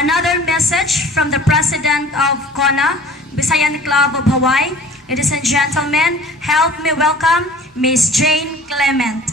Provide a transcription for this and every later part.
Another message from the President of Kona Visayan Club of Hawaii. Ladies and gentlemen, help me welcome Miss Jane Clement.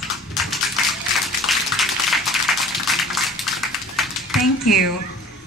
Thank you.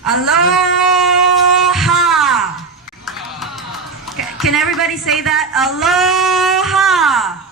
Aloha! Can everybody say that? Aloha!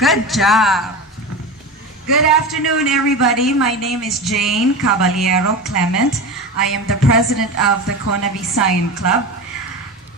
Good job. Good afternoon, everybody. My name is Jane Clement. I am the president of the Kona Visayan Club.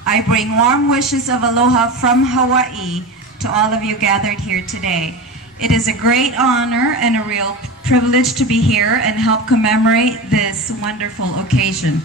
I bring warm wishes of aloha from Hawaii to all of you gathered here today. It is a great honor and a real privilege to be here and help commemorate this wonderful occasion.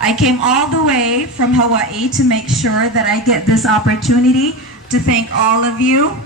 I came all the way from Hawaii to make sure that I get this opportunity to thank all of you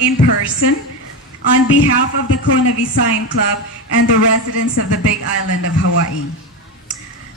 in person on behalf of the Kona Visayan Club and the residents of the Big Island of Hawaii.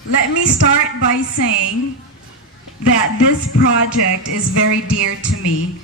Let me start by saying that this project is very dear to me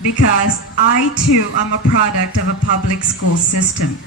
because I too am a product of a public school system.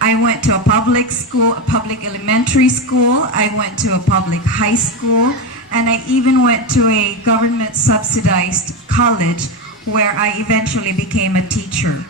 I went to a public school, a public elementary school, I went to a public high school, and I even went to a government subsidized college where I eventually became a teacher.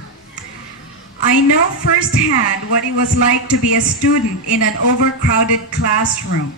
I know firsthand what it was like to be a student in an overcrowded classroom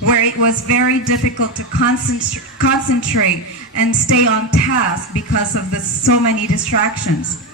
where it was very difficult to concentrate and stay on task because of so many distractions.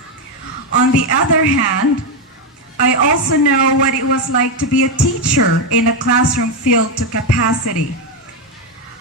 On the other hand, I also know what it was like to be a teacher in a classroom filled to capacity.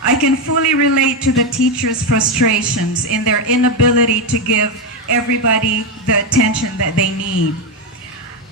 I can fully relate to the teachers' frustrations in their inability to give everybody the attention that they need.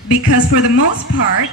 Because for the most part,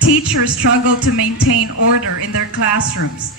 teachers struggle to maintain order in their classrooms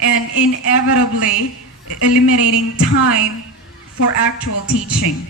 and inevitably eliminating time for actual teaching.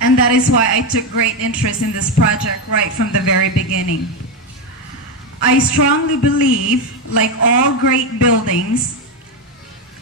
And that is why I took great interest in this project right from the very beginning. I strongly believe, like all great buildings,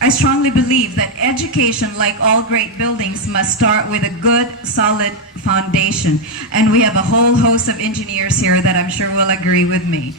that education, like all great buildings, must start with a good, solid foundation. And we have a whole host of engineers here that I'm sure will agree with me.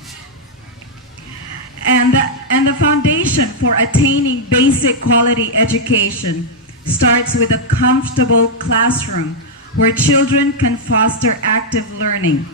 And the foundation for attaining basic quality education starts with a comfortable classroom where children can foster active learning,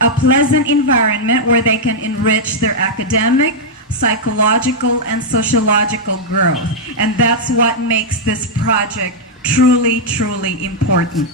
a pleasant environment where they can enrich their academic, psychological, and sociological growth. And that's what makes this project truly, truly important.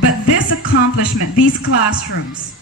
But this accomplishment, these classrooms,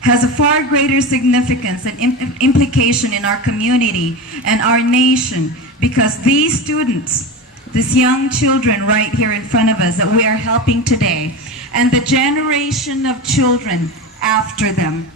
has a far greater significance and implication in our community and our nation because these students, these young children right here in front of us that we are helping today, and the generation of children after them,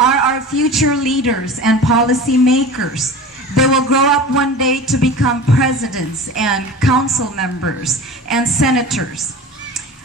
are our future leaders and policy makers. They will grow up one day to become presidents and council members and senators.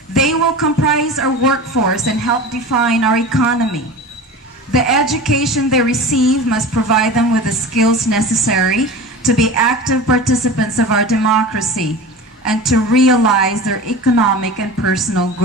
They will comprise our workforce and help define our economy. The education they receive must provide them with the skills necessary to be active participants of our democracy and to realize their economic and personal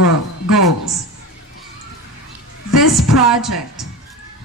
goals. This project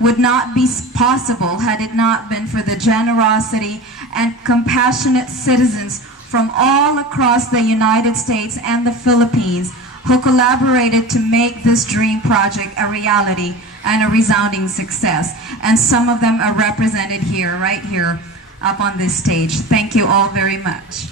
would not be possible had it not been for the generosity and compassionate citizens from all across the United States and the Philippines who collaborated to make this dream project a reality and a resounding success. And some of them are represented here, right here, up on this stage. Thank you all very much.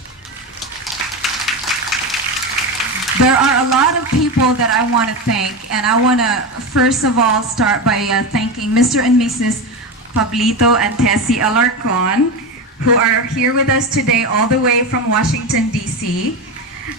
There are a lot of people that I want to thank, and I want to first of all start by thanking Mr. and Mrs. Pablito and Tessie Alarcon, who are here with us today all the way from Washington, D.C.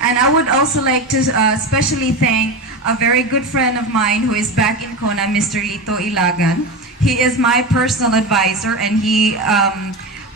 And I would also like to especially thank a very good friend of mine who is back in Kona, Mr. Lito Ilagan. He is my personal advisor, and he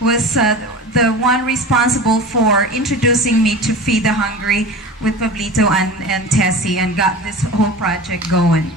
was the one responsible for introducing me to Feed the Hungry with Pablito and Tessie, and got this whole project going.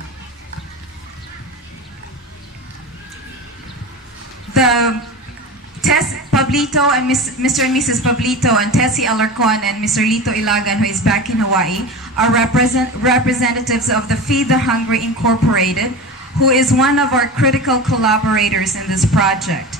Pablito and Mr. and Mrs. Pablito and Tessie Alarcon and Mr. Lito Ilagan, who is back in Hawaii, are representatives of the Feed the Hungry Incorporated, who is one of our critical collaborators in this project.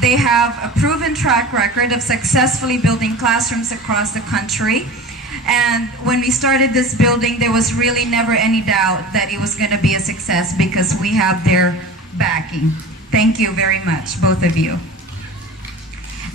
They have a proven track record of successfully building classrooms across the country. And when we started this building, there was really never any doubt that it was going to be a success because we have their backing. Thank you very much, both of you.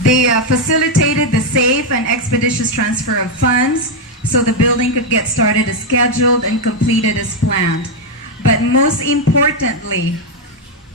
They facilitated the safe and expeditious transfer of funds so the building could get started as scheduled and completed as planned. But most importantly,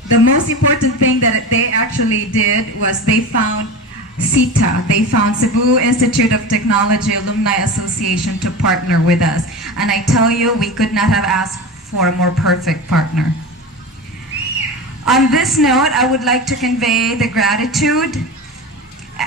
the most important thing that they actually did was they found CITAA. They found Cebu Institute of Technology Alumni Association to partner with us. And I tell you, we could not have asked for a more perfect partner. On this note, I would like to convey the gratitude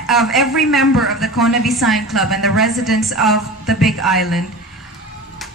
of every member of the Kona Visayan Club and the residents of the Big Island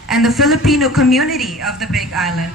and the Filipino community of the Big Island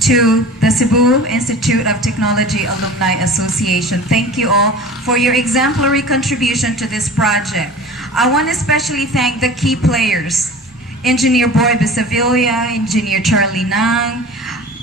to the Cebu Institute of Technology Alumni Association. Thank you all for your exemplary contribution to this project. I want to especially thank the key players, Engineer Boy Bisavilla, Engineer Charlie Nang,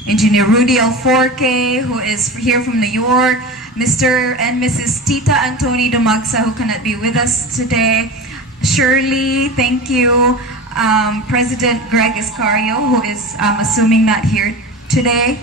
Engineer Rudy Alforque, who is here from New York, Mr. and Mrs. Tita Antoni Dumagsa, who cannot be with us today, Shirley, thank you, President Greg Iscario, who is assuming not here today.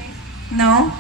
No?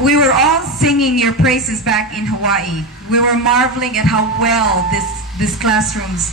We were all singing your praises back in Hawaii. We were marveling at how well these classrooms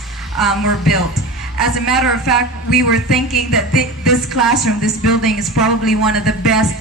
were built. As a matter of fact, we were thinking that this classroom, this building, is probably one of the best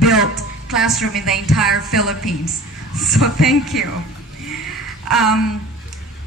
built classroom in the entire Philippines. So thank you.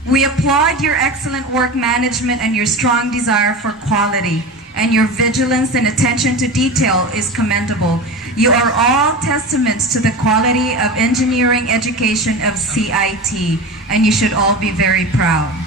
We applaud your excellent work management and your strong desire for quality, and your vigilance and attention to detail is commendable. You are all testaments to the quality of engineering education of CIT, and you should all be very proud.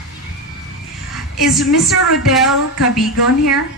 Is Mr. Rodel Cabigon here?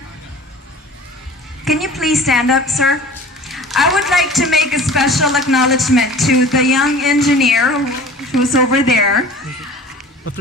Can you please stand up, sir? I would like to make a special acknowledgement to the young engineer who's over there.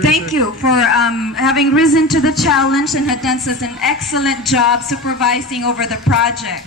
Thank you for having risen to the challenge and had done such an excellent job supervising over the project.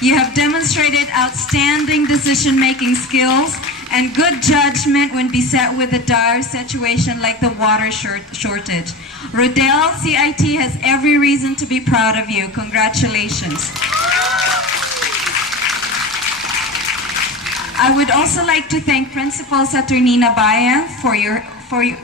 You have demonstrated outstanding decision-making skills and good judgment when beset with a dire situation like the water shortage. Rodel, CIT has every reason to be proud of you. Congratulations. I would also like to thank Principal Saturnina Bayan for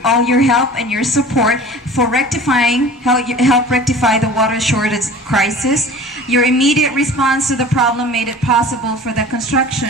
all your help and your support for help rectify the water shortage crisis. Your immediate response to the problem made it possible for the construction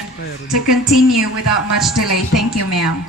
to continue without much delay. Thank you, ma'am.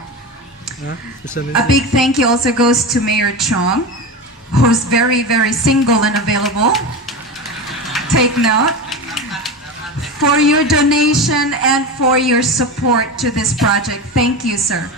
A big thank you also goes to Mayor Chong, who's very, very single and available. Take note. For your donation and for your support to this project. Thank you, sir.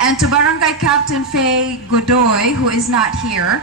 And to Barangay Captain Faye Godoy, who is not here,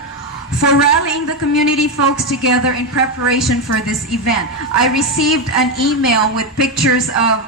for rallying the community folks together in preparation for this event. I received an email with pictures of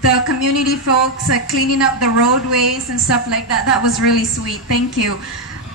the community folks cleaning up the roadways and stuff like that. That was really sweet. Thank you.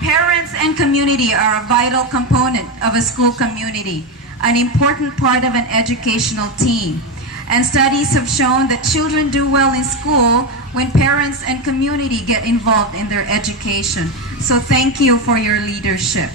Parents and community are a vital component of a school community, an important part of an educational team. And studies have shown that children do well in school when parents and community get involved in their education. So thank you for your leadership.